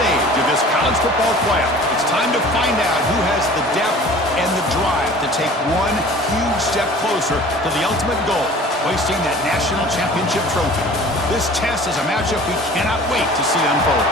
stage of this college football playoff. It's time to find out who has the depth and the drive to take one huge step closer to the ultimate goal, hoisting that national championship trophy. This test is a matchup we cannot wait to see unfold.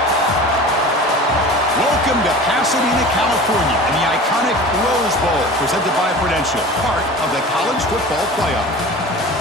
Welcome to Pasadena, California, and the iconic Rose Bowl, presented by Prudential, part of the college football playoff.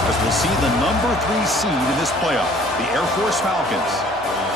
As we'll see the number 3 seed in this playoff, the Air Force Falcons,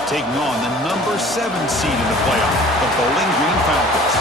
taking on the number 7 seed in the playoff, the Bowling Green Falcons.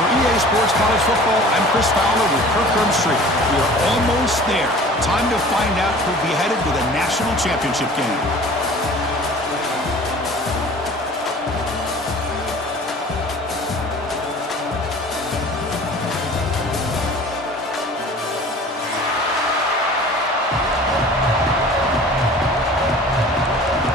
For EA Sports College Football, I'm Chris Fowler with Kirk Herbstreit. We are almost there. Time to find out who'll be headed to the national championship game.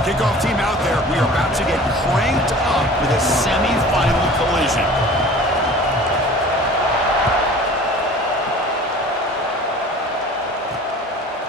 Kickoff team out there. We are about to get cranked up for this semi-final collision.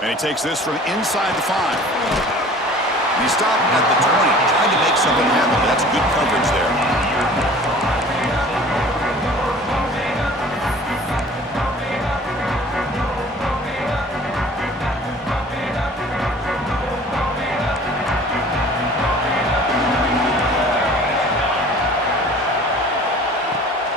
And he takes this from inside the 5. And he stopped at the 20, trying to make something happen, but that's good coverage there.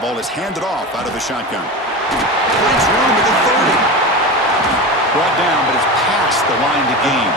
Ball is handed off out of the shotgun. Finds room at the 30. Brought down, but it's past the line to gain.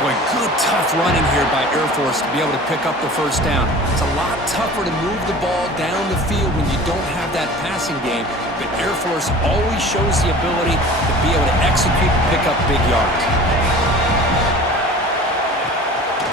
Boy, good tough running here by Air Force to be able to pick up the first down. It's a lot tougher to move the ball down the field when you don't have that passing game, but Air Force always shows the ability to be able to execute and pick up big yards.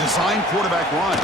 Design quarterback run.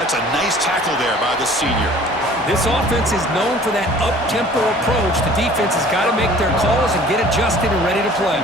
That's a nice tackle there by the senior. This offense is known for that up-tempo approach. The defense has got to make their calls and get adjusted and ready to play.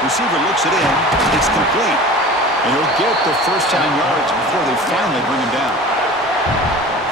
Receiver looks it in. It's complete. And he'll get the first down yards before they finally bring him down.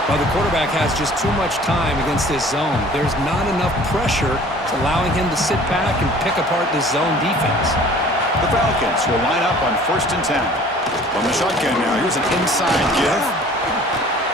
Well, the quarterback has just too much time against this zone. There's not enough pressure to allowing him to sit back and pick apart this zone defense. The Falcons will line up on 1st and 10. From the shotgun now, here's an inside give.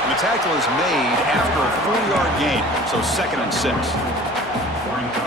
And the tackle is made after a 4-yard gain, so 2nd and 6.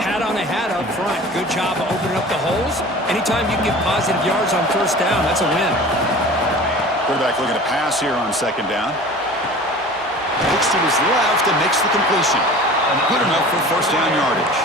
Hat on a hat up front. Good job of opening up the holes. Anytime you can get positive yards on 1st down, that's a win. Quarterback looking to pass here on 2nd down. Looks to his left and makes the completion. Good enough for 1st down yardage.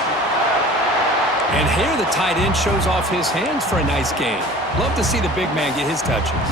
And here the tight end shows off his hands for a nice gain. Love to see the big man get his touches.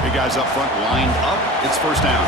Big guys up front lined up. It's 1st down.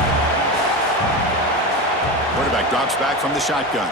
Quarterback drops back from the shotgun.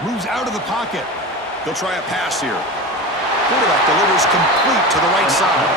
Moves out of the pocket. He'll try a pass here. Quarterback delivers complete to the right side.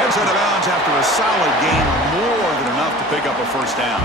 Heads out of bounds after a solid gain, more than enough to pick up a 1st down.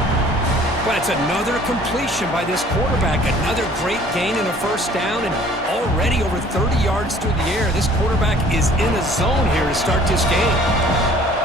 But it's another completion by this quarterback. Another great gain and a 1st down, and already over 30 yards through the air. This quarterback is in a zone here to start this game.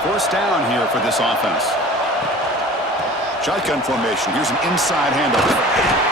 1st down here for this offense. Shotgun formation. Here's an inside handoff.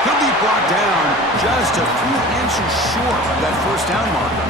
He'll be brought down just a few inches short of that 1st down marker.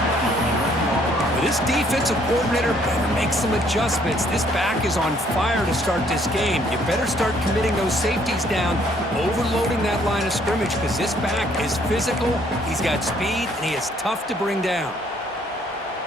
But this defensive coordinator better make some adjustments. This back is on fire to start this game. You better start committing those safeties down, overloading that line of scrimmage, because this back is physical, he's got speed, and he is tough to bring down.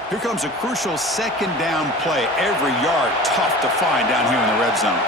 Here comes a crucial 2nd down play. Every yard tough to find down here in the red zone.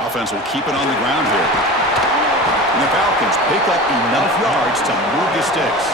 Offense will keep it on the ground here. And the Falcons pick up enough yards to move the sticks.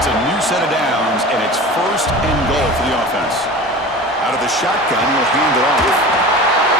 It's a new set of downs, and it's 1st and goal for the offense. Out of the shotgun, will hand it off.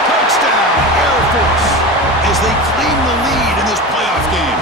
Touchdown, Air Force, as they claim the lead in this playoff game.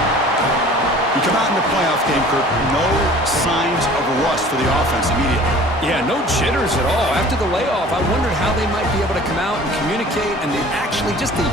You come out in the playoff game, Kirk, no signs of rust for the offense immediately. Yeah, no jitters at all. After the layoff, I wondered how they might be able to come out and communicate, and they actually just the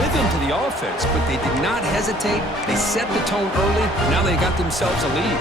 rhythm to the offense, but they did not hesitate. They set the tone early. Now they got themselves a lead.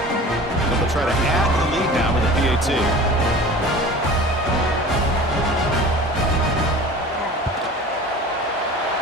So they'll try to add to the lead now with a PAT.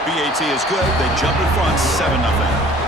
PAT is good. They jump in front 7-0.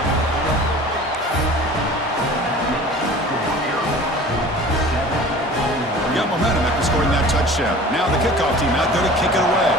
touchdown. Now the kickoff team out there to kick it away.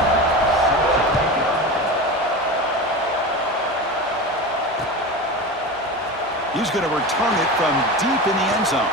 He's going to return it from deep in the end zone.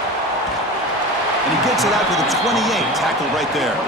And he gets it out to the 28, tackled right there.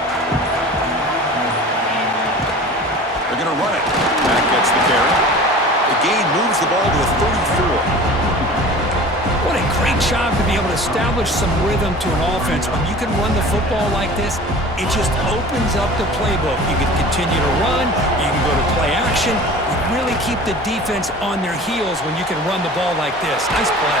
Establish some rhythm to an offense. When you can run the football like this, it just opens up the playbook. You can continue to run, you can go to play action, you really keep the defense on their heels when you can run the ball like this. Nice play.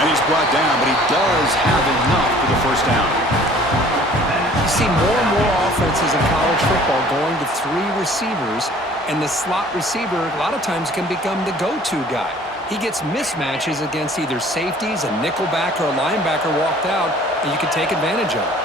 And he's brought down, but he does have enough for the first down. You see more and more offenses in college football going to 3 receivers, and the slot receiver a lot of times can become the go-to guy. He gets mismatches against either safeties, a nickelback, or a linebacker walked out, and you can take advantage of it.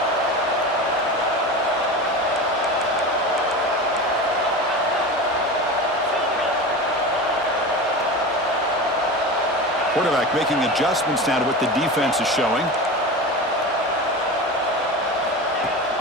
Quarterback making adjustments now to what the defense is showing.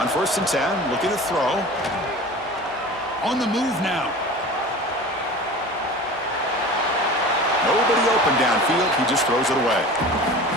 On 1st and 10, looking to throw. On the move now. Nobody open downfield. He just throws it away.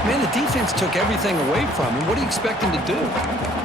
Man, the defense took everything away from him. What do you expect him to do?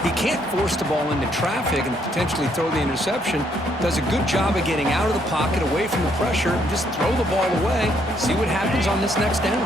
He can't force the ball into traffic and potentially throw the interception. Does a good job of getting out of the pocket, away from the pressure, and just throw the ball away. See what happens on this next down.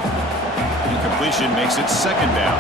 Incompletion makes it 2nd down.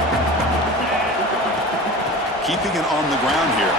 Keeping it on the ground here.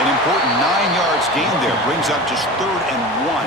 An important 9 yards gain there. Brings up just 3rd and 1.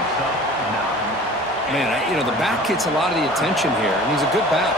Man, the back gets a lot of the attention here, and he's a good back.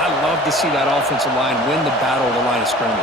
I love to see that offensive line win the battle of the line of scrimmage.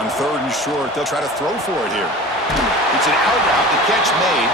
On 3rd and short, they'll try to throw for it here. It's an out route, the catch made.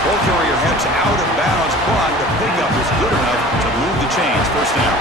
Ball carrier heads out of bounds, but the pickup is good enough to move the chains. 1st down.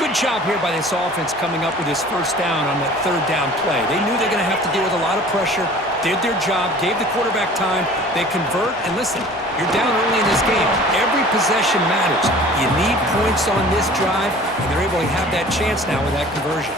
Good job here by this offense coming up with this 1st down on that 3rd down play. They knew they're going to have to deal with a lot of pressure, did their job, gave the quarterback time. They convert, and listen, you're down early in this game. Every possession matters. You need points on this drive, and they're able to have that chance now with that conversion.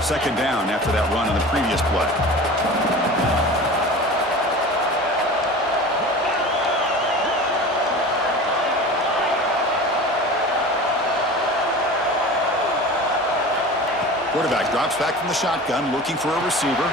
Second down after that run on the previous play. Quarterback drops back from the shotgun, looking for a receiver.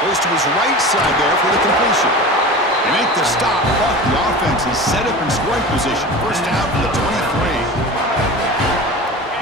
Goes to his right side there for the completion. They make the stop, but the offense is set up in scoring position. 1st down from the 23.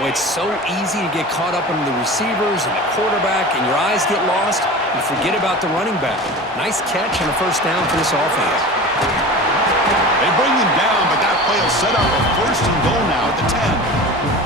Well, it's so easy to get caught up in the receivers and the quarterback, and your eyes get lost. You forget about the running back. Nice catch and a 1st down for this offense. They bring him down, but that play will set up a 1st and goal now at the 10.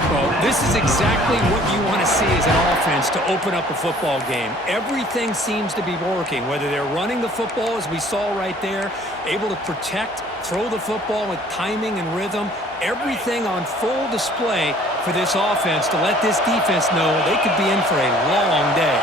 Well, this is exactly what you want to see as an offense to open up a football game. Everything seems to be working, whether they're running the football, as we saw right there, able to protect, throw the football with timing and rhythm. Everything on full display for this offense to let this defense know they could be in for a long day.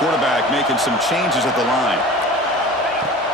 Quarterback making some changes at the line.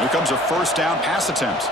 Here comes a 1st down pass attempt.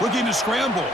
Looking to scramble.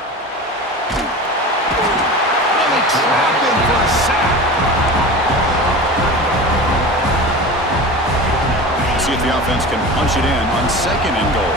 Trap in for a sack. See if the offense can punch it in on 2nd and goal.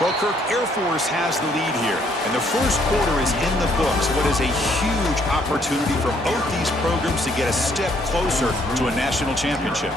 Well, Kirk, Air Force has the lead here, and the 1st quarter is in the books. What is a huge opportunity for both these programs to get a step closer to a national championship.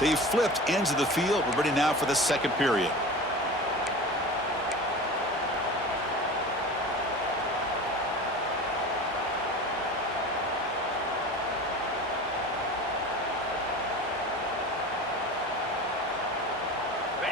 They've flipped ends of the field. We're ready now for the 2nd period.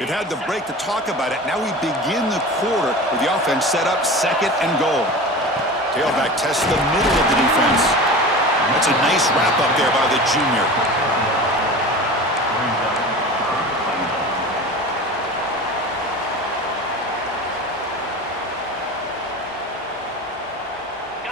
They've had the break to talk about it. Now we begin the quarter with the offense set up 2nd and goal. Tailback tests the middle of the defense. That's a nice wrap up there by the junior.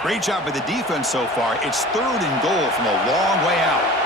Great job by the defense so far. It's 3rd and goal from a long way out.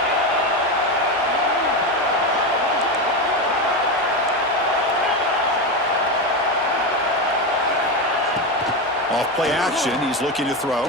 Off play action, he's looking to throw.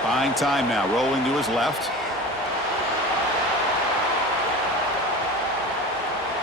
Buying time now, rolling to his left.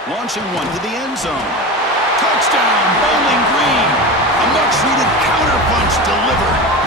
Launching one to the end zone. Touchdown, Bowling Green. A much-needed counterpunch delivered.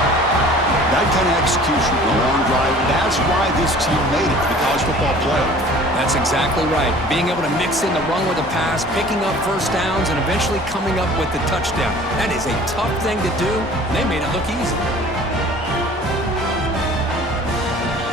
That kind of execution, the long drive, that's why this team made it to the college football playoff. That's exactly right. Being able to mix in the run with a pass, picking up first downs, and eventually coming up with the touchdown. That is a tough thing to do, and they made it look easy.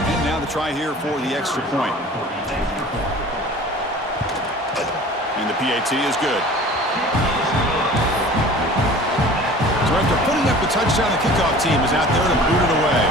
And now the try here for the extra point. And the PAT is good. So after putting up the touchdown, the kickoff team is out there to boot it away.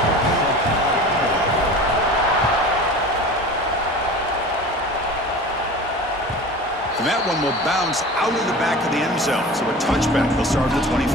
And that one will bounce out of the back of the end zone. So a touchback. They'll start at the 25.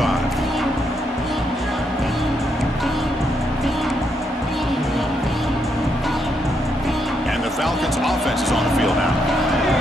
And the Falcons' offense is on the field now.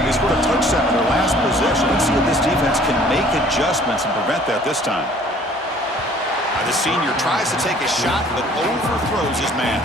They scored a touchdown in their last possession. Let's see if this defense can make adjustments and prevent that this time. The senior tries to take a shot, but overthrows his man.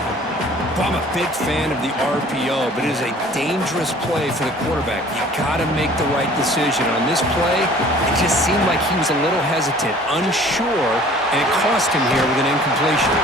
I'm a big fan of the RPO, but it is a dangerous play for the quarterback. You got to make the right decision. On this play, it just seemed like he was a little hesitant, unsure, and it cost him here with an incompletion.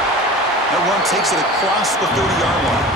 That one takes it across the 30-yard line.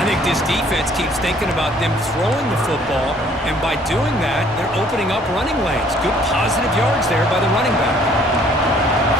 I think this defense keeps thinking about them throwing the football, and by doing that, they're opening up running lanes. Good positive yards there by the running back.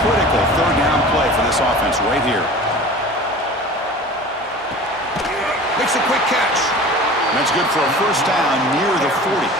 Critical 3rd down play for this offense right here. Makes a quick catch. That's good for a first down near the 40.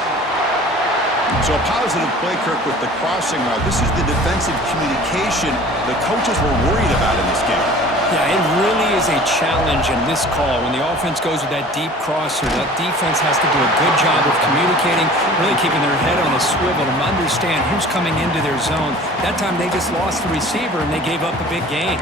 So a positive play, Kirk, with the crossing route. This is the defensive communication the coaches were worried about in this game. Yeah, it really is a challenge in this call. When the offense goes with that deep crosser, that defense has to do a good job of communicating, really keeping their head on a swivel and understand who's coming into their zone. That time they just lost the receiver and they gave up a big gain.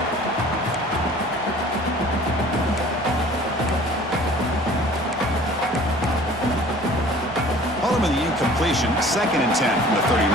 Following the incompletion, 2nd and 10 from the 39.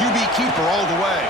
QB keeper all the way.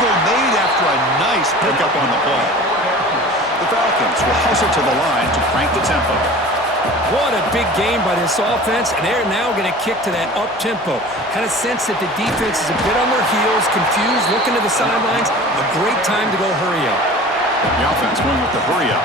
Made after a nice pickup on the play. The Falcons will hustle to the line to crank the tempo. What a big game by this offense, and they're now going to kick to that up-tempo. Kind of sense that the defense is a bit on their heels, confused, looking to the sidelines. A great time to go hurry up. The offense going with the hurry up.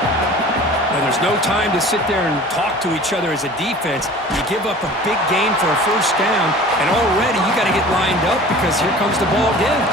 Now, there's no time to sit there and talk to each other as a defense. You give up a big gain for a first down, and already you got to get lined up because here comes the ball again.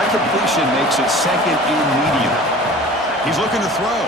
That completion makes it 2nd and medium. He's looking to throw.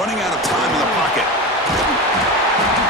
Running out of time in the pocket.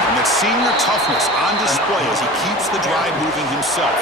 And that senior toughness on display as he keeps the drive moving himself.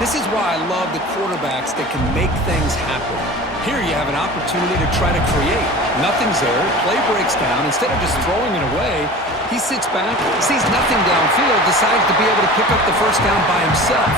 This is why I love the quarterbacks that can make things happen. Here you have an opportunity to try to create. Nothing's there. Play breaks down. Instead of just throwing it away, he sits back, sees nothing downfield, decides to be able to pick up the first down by himself.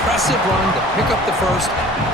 Impressive run to pick up the first,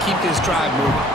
keep this drive moving.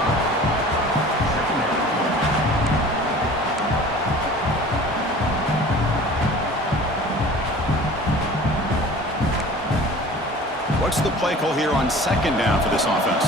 What's the play call here on 2nd down for this offense?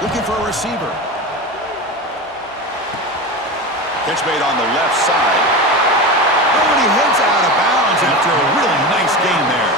Looking for a receiver. Catch made on the left side. Oh, and he heads out of bounds after a really nice gain there.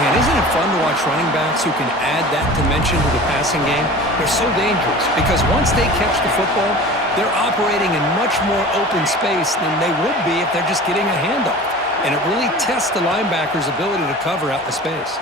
Man, isn't it fun to watch running backs who can add that dimension to the passing game? They're so dangerous because once they catch the football, they're operating in much more open space than they would be if they're just getting a handoff. And it really tests the linebacker's ability to cover out the space.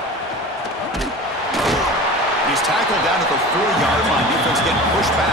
He's tackle down at the 4-yard line. Defense getting pushed back.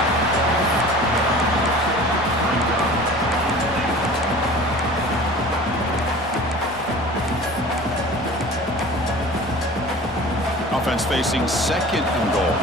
Offense facing 2nd and goal.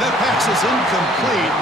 That pass is incomplete.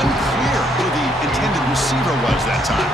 Unclear who the intended receiver was that time.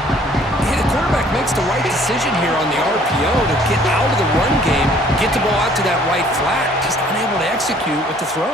Hey, the quarterback makes the right decision here on the RPO to get out of the run game, get the ball out to that right flat, just unable to execute with the throw.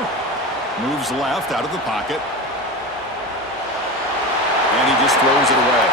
Moves left out of the pocket. And he just throws it away.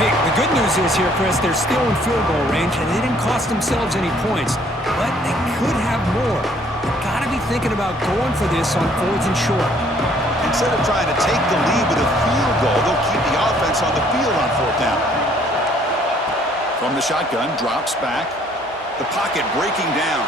Hey, the good news is here, Chris, they're still in field goal range, and they didn't cost themselves any points. But they could have more. They've got to be thinking about going for this on 4th and short. Instead of trying to take the lead with a field goal, they'll keep the offense on the field on 4th down. From the shotgun, drops back. The pocket breaking down.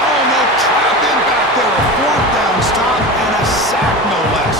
Oh, no, trap in back there. A 4th down stop and a sack, no less.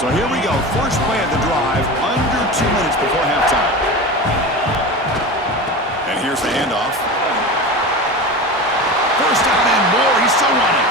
So here we go. First play of the drive, under 2 minutes before halftime. And here's the handoff. First down and more. He's still running.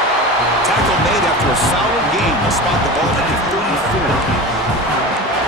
Tackle made after a solid game. They'll spot the ball at the 34.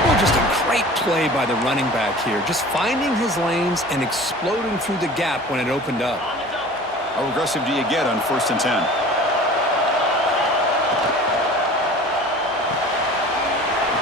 Well, just a great play by the running back here. Just finding his lanes and exploding through the gap when it opened up. How aggressive do you get on 1st and 10?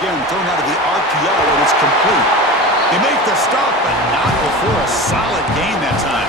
Again, thrown out of the RPO, and it's complete. They make the stop, but not before a solid gain that time.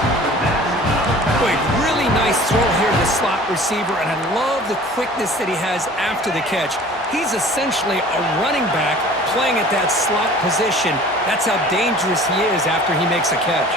Boy, really nice throw here to the slot receiver, and I love the quickness that he has after the catch. He's essentially a running back playing at that slot position. That's how dangerous he is after he makes a catch.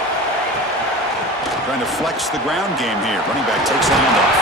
Trying to flex the ground game here. Running back takes the handoff.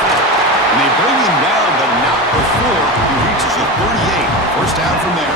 And they bring him down, but not before he reaches the 38. First down from there.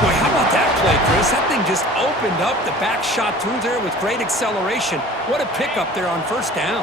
Boy, how about that play, Chris? That thing just opened up. The back shot through there with great acceleration. What a pickup there on 1st down.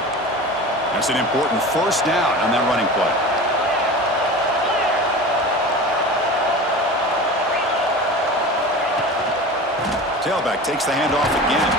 That's an important 1st down on that running play. Tailback takes the handoff again.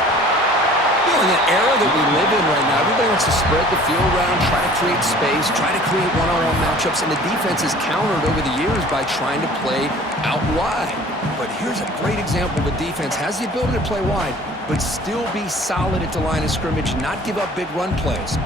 You know, in the era that we live in right now, everybody wants to spread the field around, try to create space, try to create one-on-one matchups, and the defense is countered over the years by trying to play out wide. But here's a great example. The defense has the ability to play wide, but still be solid at the line of scrimmage, not give up big run plays.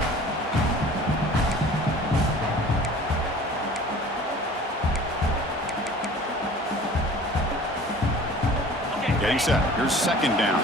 Getting set. Here's 2nd down.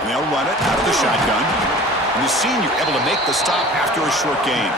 And they'll run it out of the shotgun. And the senior able to make the stop after a short gain.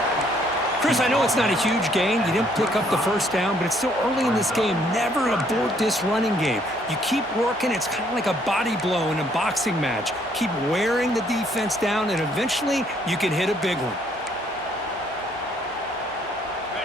Chris, I know it's not a huge gain. You didn't pick up the 1st down, but it's still early in this game. Never abort this running game. You keep working. It's kind of like a body blow in a boxing match. Keep wearing the defense down, and eventually you can hit a big one.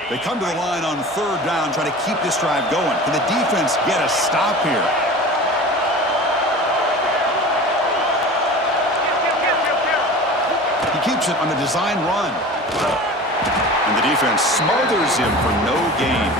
They come to the line on 3rd down, trying to keep this drive going. Can the defense get a stop here? He keeps it on a design run. And the defense smothers him for no gain.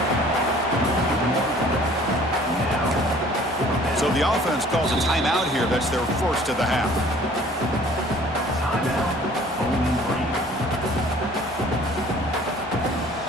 So the offense calls a timeout here. That's their 1st of the half.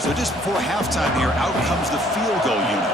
So just before halftime here, out comes the field goal unit.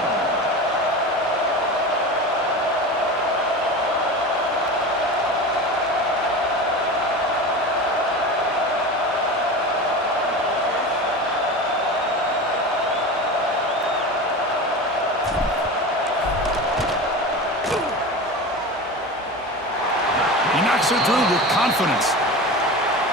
He knocks it through with confidence.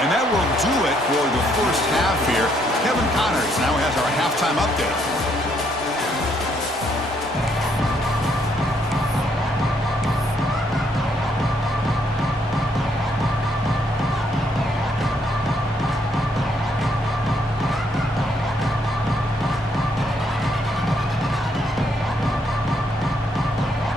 And that will do it for the 1st half here. Kevin Connors now has our halftime update.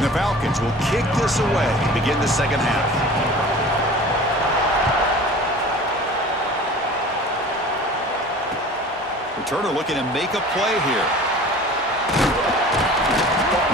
The Falcons will kick this away and begin the second half. Returner looking to make a play here.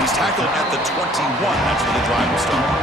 He's tackled at the 21. That's where the drive will start.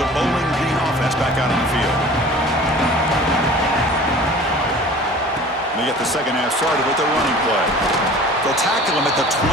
The Bowling Green offense back out on the field. They get the second half started with a running play. They'll tackle him at the 27.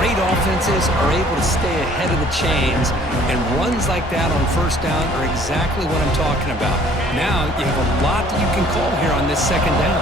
Great offenses are able to stay ahead of the chains, and runs like that on first down are exactly what I'm talking about. Now you have a lot that you can call here on this second down.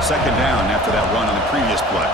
Second down after that run on the previous play.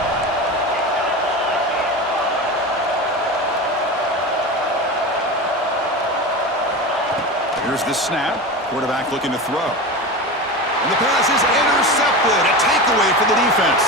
Here's the snap. Quarterback looking to throw. And the pass is intercepted. A takeaway for the defense.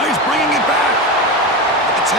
Oh, he's bringing it back. At the 10.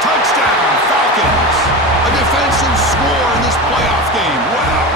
Touchdown, Falcons. A defensive score in this playoff game. Wow.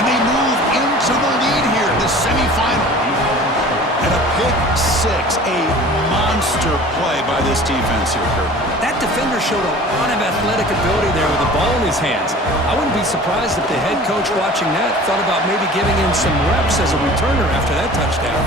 And they move into the lead here in the semifinal. And a pick six. A monster play by this defense here, Kurt. That defender showed a lot of athletic ability there with the ball in his hands. I wouldn't be surprised if the head coach watching that thought about maybe giving him some reps as a returner after that touchdown.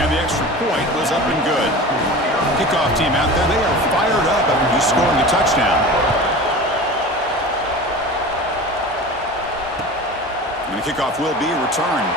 And the extra point was up and good. Kickoff team out there, they are fired up after just scoring a touchdown. And the kickoff will be returned.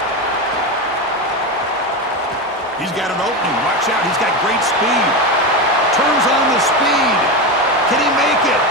He's got an opening. Watch out. He's got great speed. Turns on the speed. Can he make it?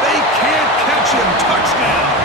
They can't catch him. Touchdown.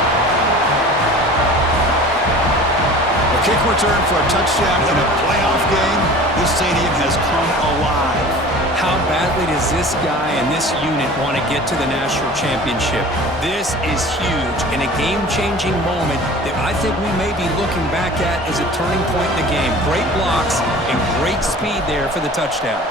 A kick return for a touchdown in a playoff game. This stadium has come alive. How badly does this guy and this unit want to get to the national championship? This is huge and a game-changing moment that I think we may be looking back at as a turning point in the game. Great blocks and great speed there for the touchdown.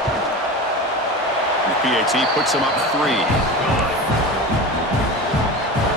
The PAT puts him up 3.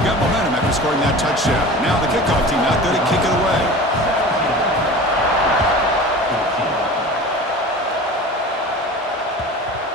Got momentum after scoring that touchdown. Now the kickoff team out there to kick it away.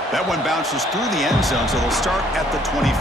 That one bounces through the end zone, so they'll start at the 25.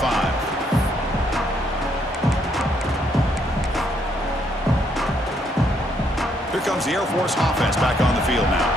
Here comes the Air Force offense back on the field now.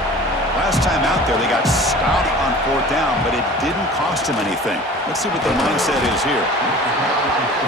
Last time out there, they got stopped on 4th down, but it didn't cost them anything. Let's see what the mindset is here.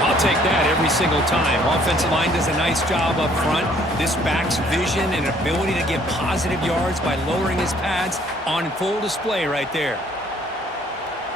I'll take that every single time. Offensive line does a nice job up front. This back's vision and ability to get positive yards by lowering his pads on full display right there.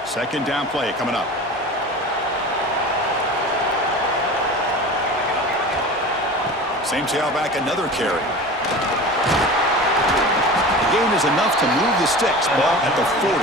Second down play coming up. Same tailback, another carry. The gain is enough to move the sticks. Ball at the 40.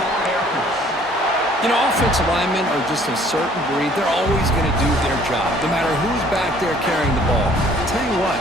You know, offensive linemen are just a certain breed. They're always going to do their job, no matter who's back there carrying the ball. I'll tell you what,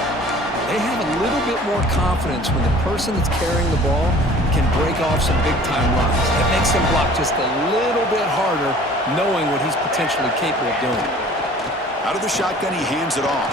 they have a little bit more confidence when the person that's carrying the ball can break off some big-time runs. That makes them block just a little bit harder, knowing what he's potentially capable of doing. Out of the shotgun, he hands it off.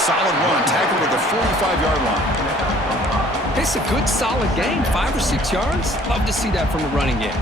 Solid run, tackled at the 45-yard line. It's a good, solid gain, 5 or 6 yards. Love to see that from the running game.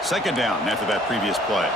Second down after that previous play.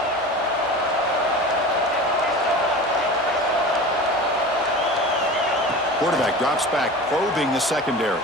Quarterback drops back, probing the secondary.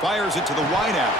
Fires it to the wideout.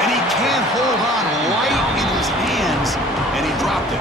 And he can't hold on right in his hands, and he dropped it.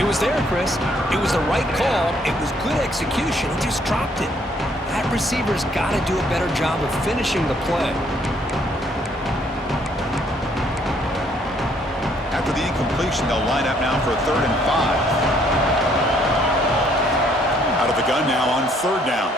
It was there, Chris. It was the right call. It was good execution. He just dropped it. That receiver's got to do a better job of finishing the play. After the incompletion, they'll line up now for a 3rd and 5. Out of the gun now on 3rd down.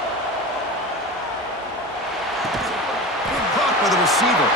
Caught by the receiver.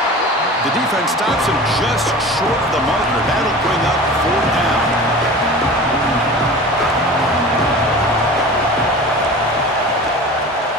The defense stops him just short of the marker. That'll bring up 4th down.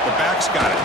The back's got it.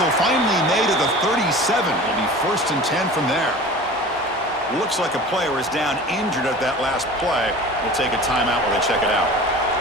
Tackle They'll finally made to the 37. It'll be 1st and 10 from there. Looks like a player is down injured at that last play. We'll take a timeout while they check it out.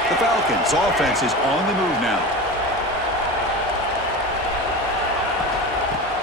The Falcons' offense is on the move now.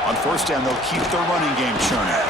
On 1st down, they'll keep their running game churning.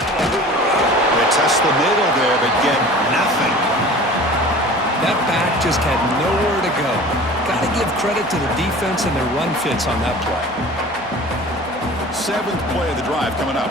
They test the middle there, but get nothing. That back just had nowhere to go. Got to give credit to the defense and their run fits on that play. 7th play of the drive coming up.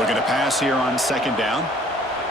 Looking to pass here on 2nd down.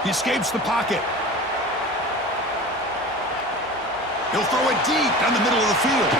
He escapes the pocket. He'll throw it deep down the middle of the field.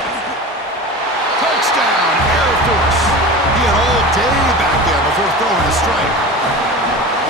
Touchdown, Air Force. He had all day back there before throwing a strike.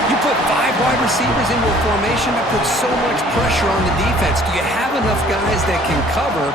You put 5 wide receivers into a formation that puts so much pressure on the defense. Do you have enough guys that can cover?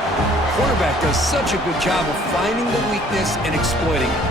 Quarterback does such a good job of finding the weakness and exploiting it.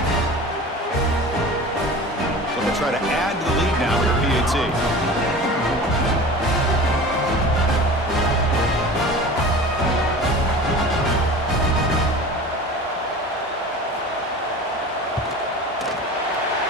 So they'll try to add to the lead now with a PAT.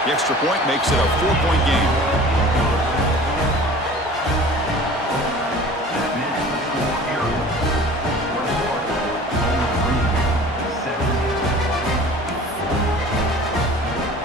The extra point makes it a 4-point game.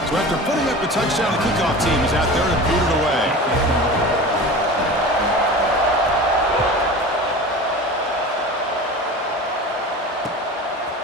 So after putting up a touchdown, the kickoff team is out there to boot it away.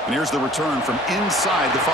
And here's the return from inside the 5.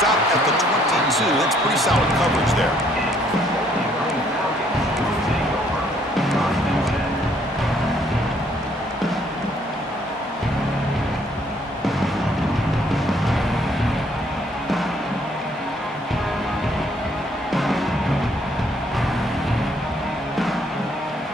Stop at the 22. That's pretty solid coverage there.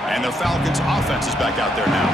And the Falcons' offense is back out there now.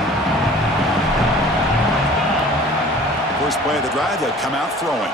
First play of the drive, they'll come out throwing.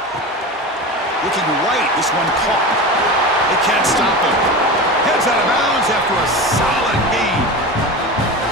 Looking right, this one caught. They can't stop him. Heads out of bounds after a solid gain.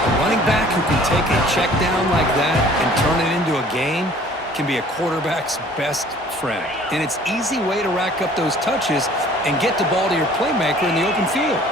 A running back who can take a check down like that and turn it into a gain can be a quarterback's best friend. And it's an easy way to rack up those touches and get the ball to your playmaker in the open field.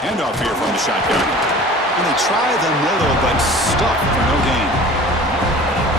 Handoff here from the shotgun. And they try the middle, but stuck for no gain.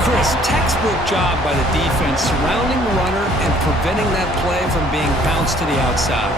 Chris, textbook job by the defense surrounding the runner and preventing that play from being bounced to the outside.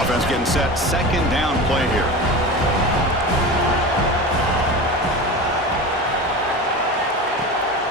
Offense getting set. 2nd down play here.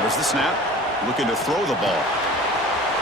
There's the snap. Looking to throw the ball.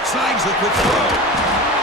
Snags the quick throw.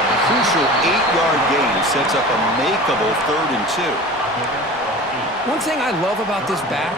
A crucial 8-yard gain sets up a makeable 3rd and 2. One thing I love about this back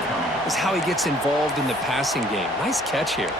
is how he gets involved in the passing game. Nice catch here.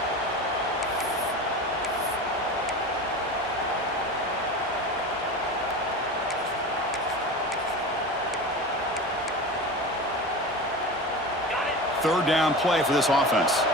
Third down play for this offense.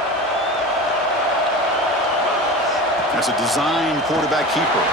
That's a designed quarterback keeper.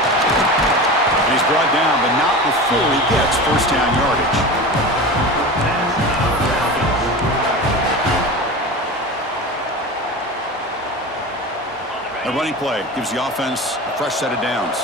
And he's brought down, but not before he gets 1st down yardage. A running play gives the offense a fresh set of downs.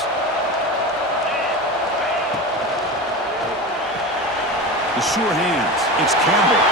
The sure hands. It's Campbell.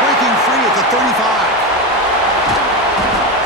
Breaking free at the 35.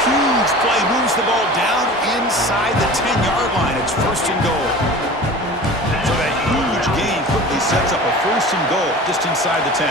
Huge play, moves the ball down inside the 10-yard line. It's 1st and goal. So that huge gain quickly sets up a 1st and goal just inside the 10.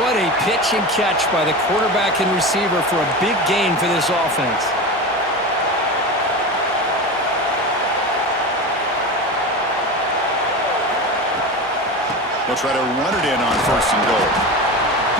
What a pitch and catch by the quarterback and receiver for a big gain for this offense. They'll try to run it in on 1st and goal.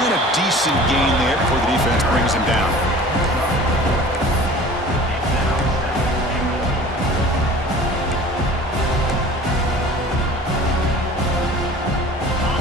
And a decent gain there before the defense brings him down.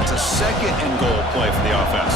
It's a 2nd and goal play for the offense.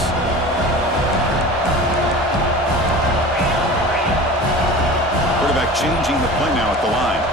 Quarterback changing the play now at the line.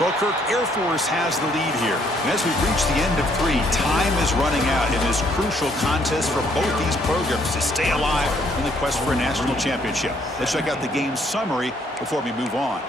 Well, Kirk, Air Force has the lead here. And as we've reached the end of 3, time is running out in this crucial contest for both these programs to stay alive in the quest for a national championship. Let's check out the game summary before we move on.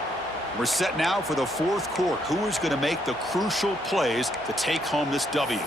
We're set now for the 4th quarter. Who is going to make the crucial plays to take home this W?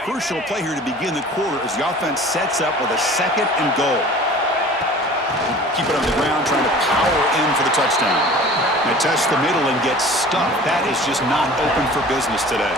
Crucial play here to begin the quarter as the offense sets up with a 2nd and goal. Keep it on the ground, trying to power in for the touchdown. They test the middle and get stuck. That is just not open for business today.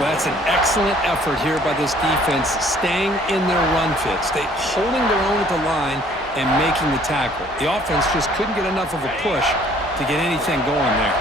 Well, that's an excellent effort here by this defense, staying in their run fits. They holding their own at the line and making the tackle. The offense just couldn't get enough of a push to get anything going there.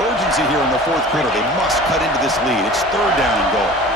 Urgency here in the 4th quarter. They must cut into this lead. It's 3rd down and goal.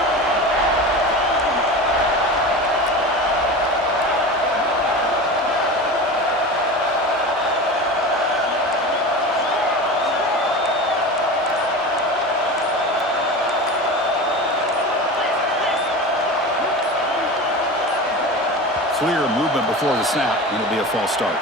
Clear movement before the snap, and it'll be a false start.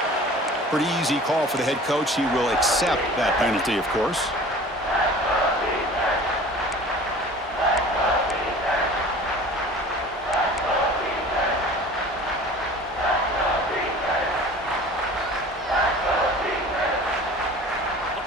Pretty easy call for the head coach. He will accept that penalty, of course.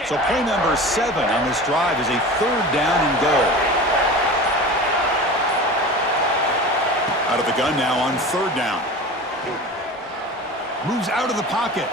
So play number 7 on this drive is a 3rd down and goal. Out of the gun now on 3rd down. Moves out of the pocket.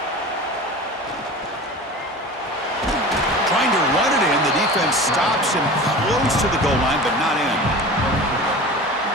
Trying to run it in. The defense stops him close to the goal line, but not in.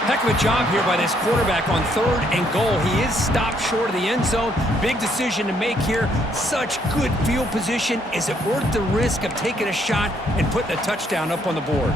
Heck of a job here by this quarterback on 3rd and goal. He is stopped short of the end zone. Big decision to make here. Such good field position. Is it worth the risk of taking a shot and putting a touchdown up on the board?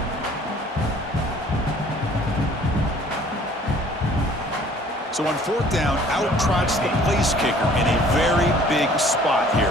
So on 4th down, out trots the place kicker in a very big spot here.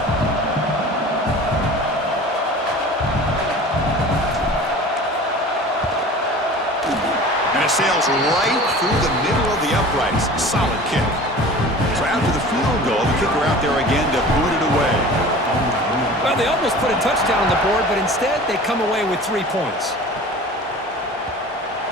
And it sails right through the middle of the uprights. Solid kick. So after the field goal, the kicker out there again to put it away. Well, they almost put a touchdown on the board, but instead they come away with 3 points.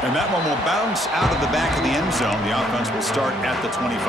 And that one will bounce out of the back of the end zone. The offense will start at the 25.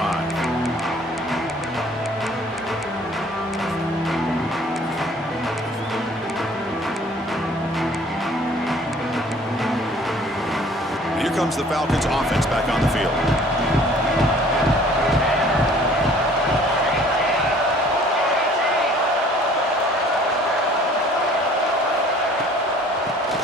And here comes the Falcons offense back on the field.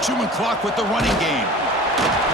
Chewing clock with the running game.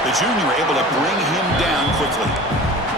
The junior able to bring him down quickly.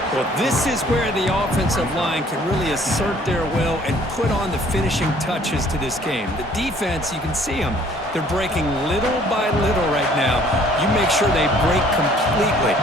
Well, this is where the offensive line can really assert their will and put on the finishing touches to this game. The defense, you can see them. They're breaking little by little right now. You make sure they break completely.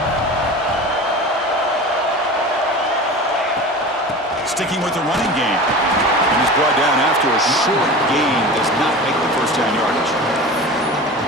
Sticking with the running game. And he's brought down after a short gain. Does not make the first down yardage.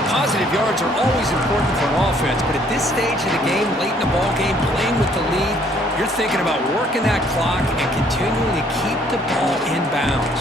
Positive yards are always important for an offense, but at this stage of the game, late in the ball game, playing with the lead, you're thinking about working that clock and continuing to keep the ball in bounds.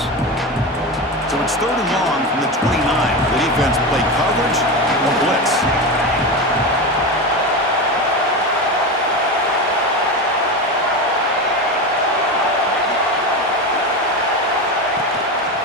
So it's 3rd and long from the 29. The defense play coverage or blitz.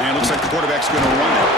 And it looks like the quarterback's going to run it.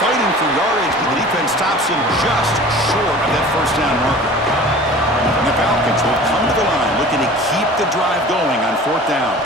Fighting for yardage, but the defense stops him just short of that first down marker. And the Falcons will come to the line looking to keep the drive going on 4th down.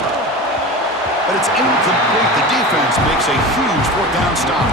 But it's incomplete. The defense makes a huge 4th down stop.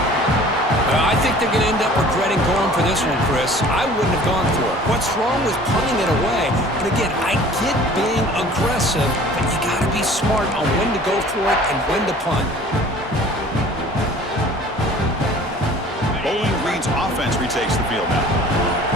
I think they're going to end up regretting going for this one, Chris. I wouldn't have gone for it. What's wrong with punting it away? But again, I get being aggressive, but you got to be smart on when to go for it and when to punt. Bowling Green's offense retakes the field now.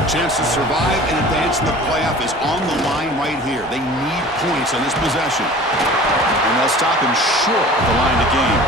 Chance to survive and advance in the playoff is on the line right here. They need points on this possession. And they'll stop him short of the line to gain.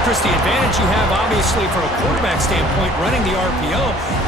Chris, the advantage you have, obviously, from a quarterback standpoint, running the RPO,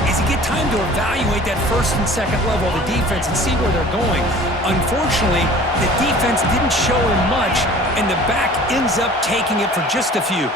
is you get time to evaluate that first and second level of the defense and see where they're going. Unfortunately, the defense didn't show him much, and the back ends up taking it for just a few.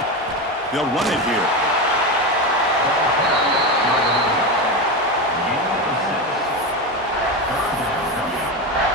They'll run it here.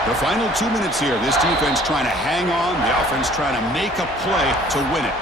The final 2 minutes here. This defense trying to hang on. The offense trying to make a play to win it.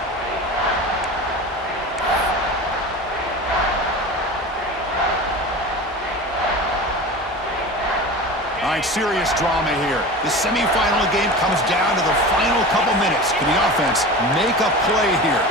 All right, serious drama here. The semifinal game comes down to the final couple minutes. Can the offense make a play here?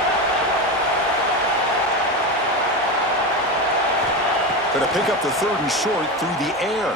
Going to pick up the 3rd and short through the air.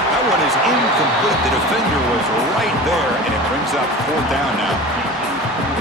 That one is incomplete. The defender was right there, and it brings up 4th down now.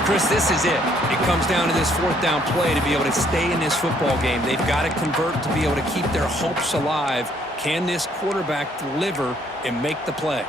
Chris, this is it. It comes down to this 4th down play to be able to stay in this football game. They've got to convert to be able to keep their hopes alive. Can this quarterback deliver and make the play?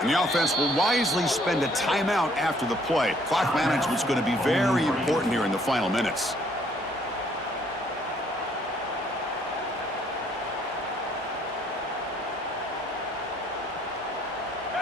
And the offense will wisely spend a timeout after the play. Clock management's going to be very important here in the final minutes.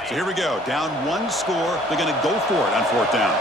So here we go. Down 1 score. They're going to go for it on 4th down.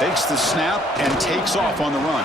Takes the snap and takes off on the run.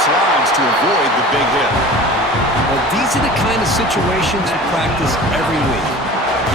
Slides to avoid the big hit. Well, these are the kind of situations you practice every week.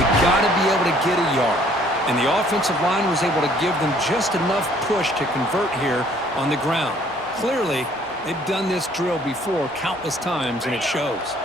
You got to be able to get a yard. And the offensive line was able to give them just enough push to convert here on the ground. Clearly, they've done this drill before countless times, and it shows.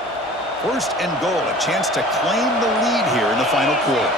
1st and goal, a chance to claim the lead here in the final quarter.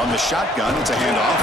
From the shotgun, it's a handoff.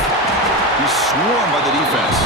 He's swarmed by the defense.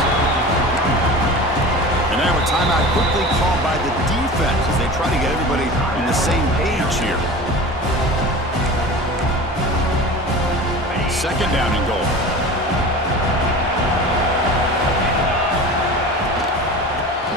And now a timeout quickly called by the defense as they try to get everybody on the same page here. 2nd down and goal.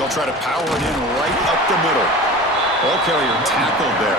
They'll try to power it in right up the middle. Ball carrier tackled there.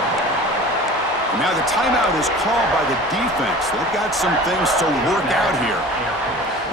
And now the timeout is called by the defense. They've got some things to work out here.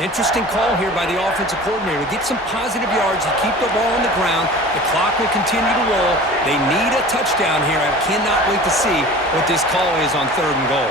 Interesting call here by the offensive coordinator. Get some positive yards. You keep the ball on the ground. The clock will continue to roll. They need a touchdown here. I cannot wait to see what this call is on 3rd and goal.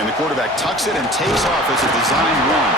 And the quarterback tucks it and takes off as a design run.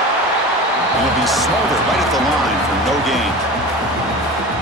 And he'll be smothered right at the line for no gain.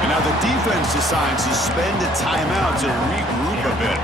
And now the defense decides to spend a timeout to regroup a bit.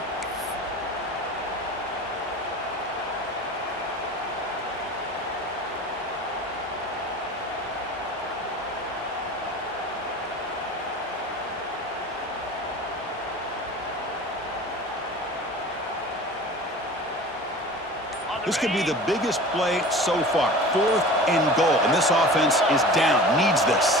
This could be the biggest play so far. 4th and goal, and this offense is down, needs this.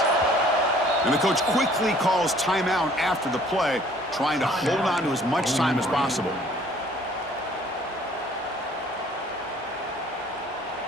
And the coach quickly calls timeout after the play, trying to hold on to as much time as possible.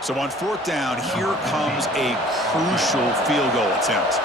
So on 4th down, here comes a crucial field goal attempt.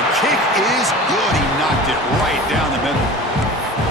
The kick is good. He knocked it right down the middle.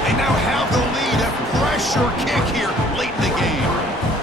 They now have the lead, a pressure kick here late in the game.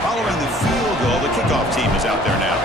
Following the field goal, the kickoff team is out there now.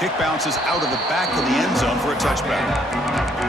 Kick bounces out of the back of the end zone for a touchback.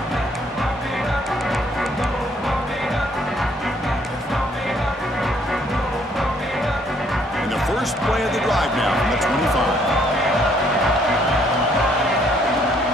first play of the drive now from the 25.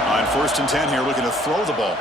On 1st and 10 here, looking to throw the ball.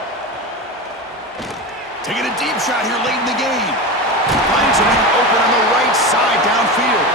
Taking a deep shot here late in the game. Finds a man open on the right side downfield.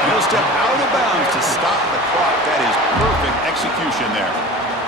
And he'll step out of bounds to stop the clock. That is perfect execution there.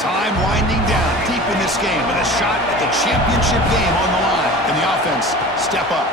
Time winding down deep in this game with a shot at the championship game on the line. And the offense step up.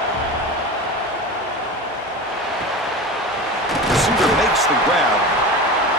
Receiver makes the grab.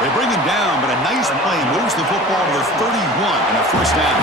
They bring him down, but a nice play moves the football to the 31 and a first down.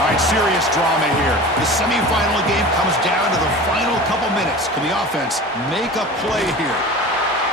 All right, serious drama here. The semifinal game comes down to the final couple minutes. Can the offense make a play here?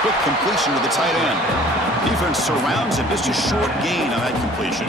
Quick completion to the tight end. Defense surrounds him. Just a short gain on that completion.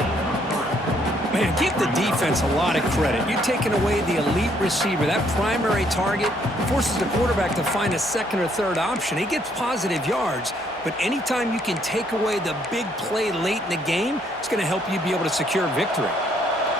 Man, give the defense a lot of credit. You're taking away the elite receiver. That primary target forces the quarterback to find a second or third option. He gets positive yards, but anytime you can take away the big play late in the game, it's going to help you be able to secure victory.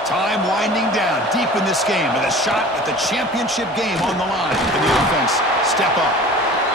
Time winding down deep in this game with a shot at the championship game on the line. And the offense step up.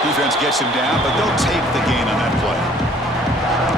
Defense gets him down, but they'll take the gain on that play.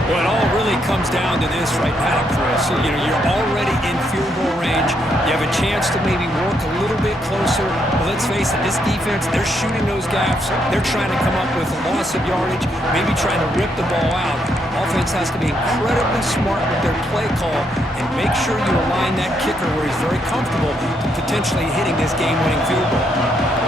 Well, it all really comes down to this right now, Chris. You know, you're already in field goal range. You have a chance to maybe work a little bit closer. But let's face it, this defense, they're shooting those gaps. They're trying to come up with a loss of yardage, maybe trying to rip the ball out. Offense has to be incredibly smart with their play call and make sure you align that kicker where he's very comfortable to potentially hitting this game-winning field goal.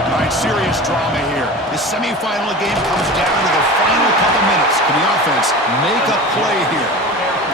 All right, serious drama here. The semifinal game comes down to the final couple minutes. Can the offense make a play here?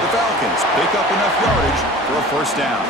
The Falcons pick up enough yardage for a first down.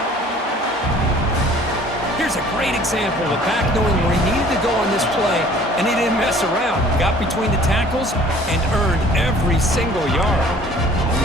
Here's a great example of a back knowing where he needed to go on this play, and he didn't mess around. Got between the tackles and earned every single yard.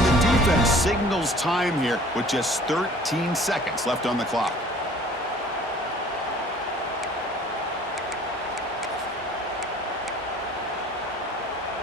The defense signals time here with just 13 seconds left on the clock.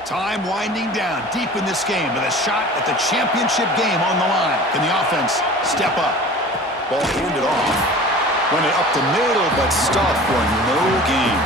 Time winding down deep in this game with a shot at the championship game on the line. Can the offense step up? Ball handed off. Run it up the middle, but stuffed for no gain.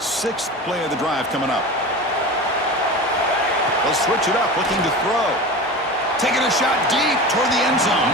Sixth play of the drive coming up. They'll switch it up, looking to throw. Taking a shot deep toward the end zone.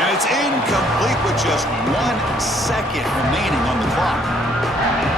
And it's incomplete with just 1 second remaining on the clock.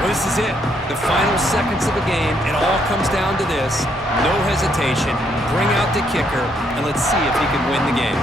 Well, this is it. The final seconds of the game. It all comes down to this. No hesitation. Bring out the kicker, and let's see if he can win the game.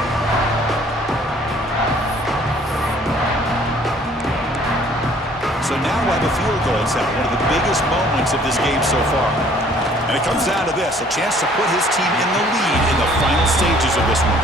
So now we have a field goal attempt, one of the biggest moments of this game so far. And it comes down to this, a chance to put his team in the lead in the final stages of this one.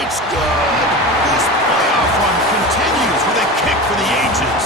It's good. This playoff run continues with a kick for the ages.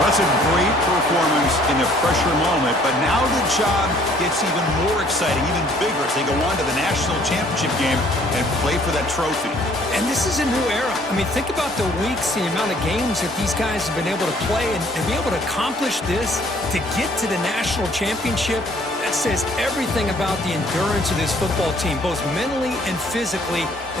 Well, that's a great performance in the pressure moment, but now the job gets even more exciting, even bigger as they go on to the national championship game and play for that trophy. And this is a new era. I mean, think about the weeks, the amount of games that these guys have been able to play and be able to accomplish this, to get to the national championship. That says everything about the endurance of this football team, both mentally and physically, and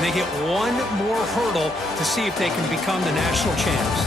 they get one more hurdle to see if they can become the national champs.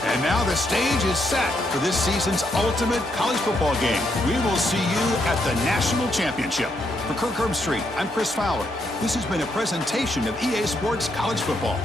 And now the stage is set for this season's ultimate college football game. We will see you at the national championship. For Kirk Herbstreit, I'm Chris Fowler. This has been a presentation of EA Sports College Football.